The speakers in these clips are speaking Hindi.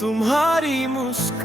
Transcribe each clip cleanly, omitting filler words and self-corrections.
तुम्हारी मुस्कान,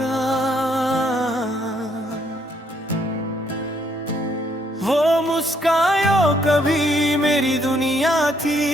वो मुस्कायो कभी मेरी दुनिया थी,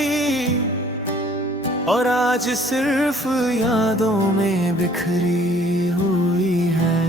और आज सिर्फ यादों में बिखरी हुई है।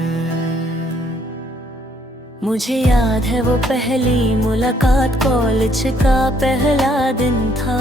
मुझे याद है वो पहली मुलाकात, कॉलेज का पहला दिन था।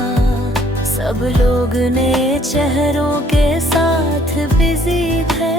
सब लोग नए चेहरों के साथ बिजी थे।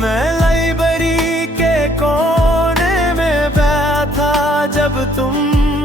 मैं लाइब्रेरी के कोने में बैठा जब तुम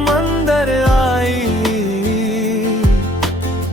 अंदर आई।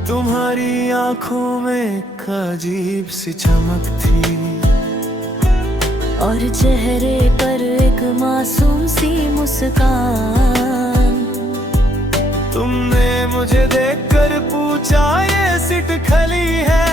तुम्हारी आंखों में एक अजीब सी चमक थी, और चेहरे पर एक मासूम सी मुस्कान। तुमने मुझे देखकर पूछा ये सीट खाली है।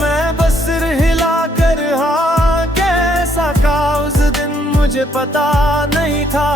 मैं बस हिलाकर हाँ कैसा कहा। उस दिन मुझे पता नहीं था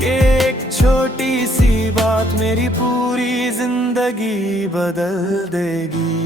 कि एक छोटी सी बात मेरी पूरी जिंदगी बदल देगी।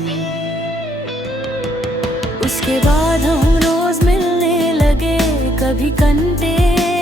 उसके बाद हम रोज मिलने लगे, कभी कंटे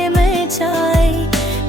में चाय,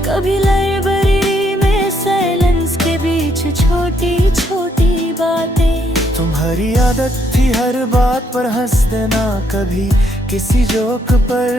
कभी लाइब्रेरी में साइलेंस के बीच छोटी छोटी बातें। तुम्हारी आदत थी हर बात पर हंस देना, कभी किसी जोक पर,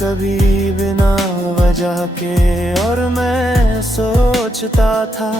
कभी बिना वजह के। और मैं सोचता था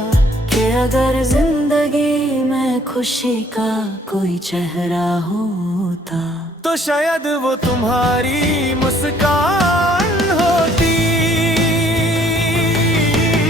कि अगर जिंदगी में खुशी का कोई चेहरा होता तो शायद वो तुम्हारी मुस्कान होती।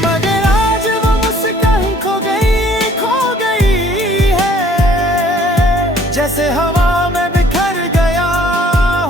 मगर आज वो मुस्कान खो गई है। जैसे हवा में बिखर गया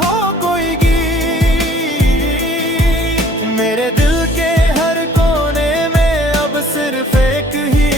हो कोई गीत। मेरे दिल के हर कोने में अब सिर्फ एक ही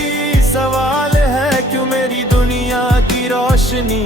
सवाल है, क्यों मेरी दुनिया की रोशनी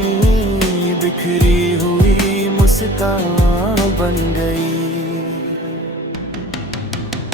बिखरी हुई मुस्कान बन गई।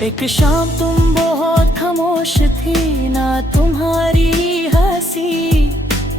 एक शाम तुम बहुत खामोश थी, ना तुम्हारी हंसी,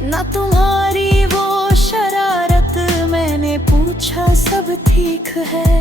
ना तुम्हारी वो शरारत। मैंने पूछा सब ठीक है?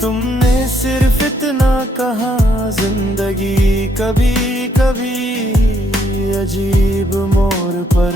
तुमने सिर्फ इतना कहा, जिंदगी कभी कभी अजीब मोड़ पर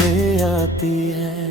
ले आती है।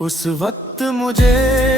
उस वक्त मुझे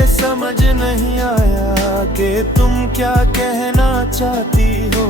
समझ नहीं आया कि तुम क्या कहना चाहती हो।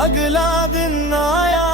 अगला दिन आया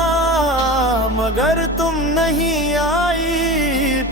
मगर तुम नहीं आई।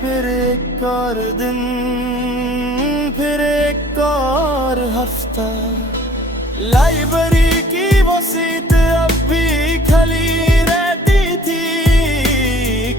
फिर एक और दिन, फिर एक और हफ्ता। लाइब्रेरी की वो सीट अब भी खाली रहती थी।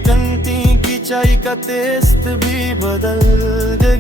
कंटी की चाय का टेस्ट भी बदल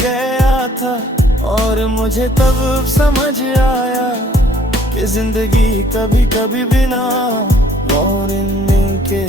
गया था। और मुझे तब समझ आया कि जिंदगी कभी कभी बिना वार्निंग के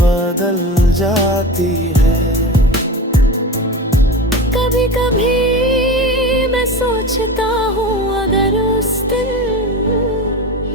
बदल जाती है। कभी कभी मैं सोचता हूँ, अगर उस दिन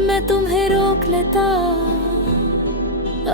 मैं तुम्हें रोक लेता,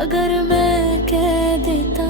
अगर मैं कह देता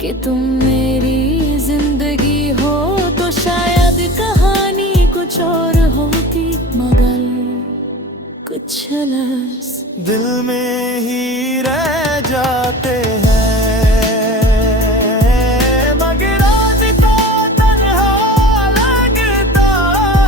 कि तुम मेरी जिंदगी हो, तो शायद कहानी कुछ और होती। मगर कुछ लफ्ज़ दिल में ही रह जाते हैं। मगर आज तो तन्हा लगता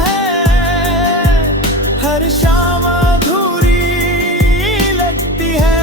है। हर शाम अधूरी लगती है।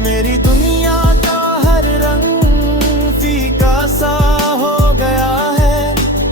मेरी दुनिया का हर रंग फीका सा हो गया है,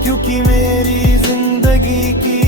क्योंकि मेरी जिंदगी की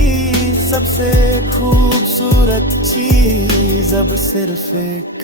सबसे खूबसूरत चीज अब सिर्फ एक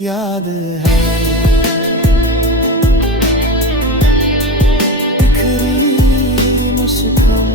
याद है। बिखरी मुस्कान।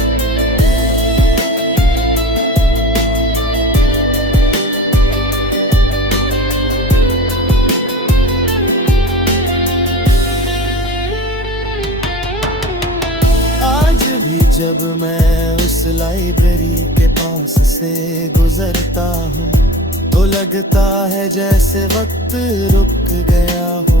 जब मैं उस लाइब्रेरी के पास से से गुजरता हूँ तो लगता है जैसे वक्त रुक गया हो।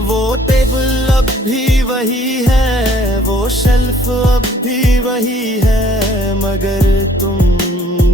वो टेबल अब भी वही है, वो शेल्फ अब भी वही है, मगर तुम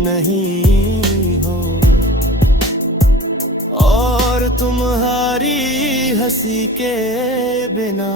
नहीं हो। और तुम्हारी हंसी के बिना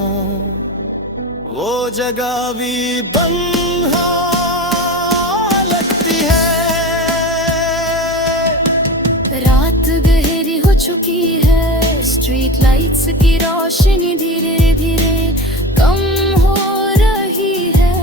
वो जगह भी बंद लगती है। रात गहरी हो चुकी है, स्ट्रीट लाइट्स की रोशनी धीरे धीरे कम हो रही है।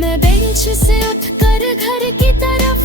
मैं बेंच से उठकर घर की तरफ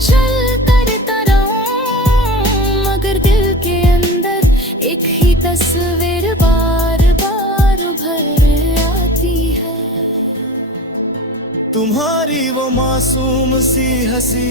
चल करता रहूं, मगर दिल के अंदर एक ही तस्वीर बार बार उभर आती है। तुम्हारी वो मासूम सी हंसी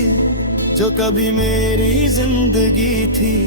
जो कभी मेरी जिंदगी थी,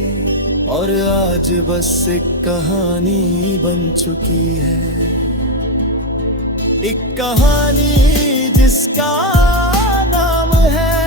और आज बस एक कहानी बन चुकी है। एक कहानी जिसका नाम है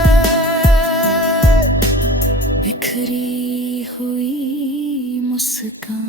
बिखरी हुई मुस्कान।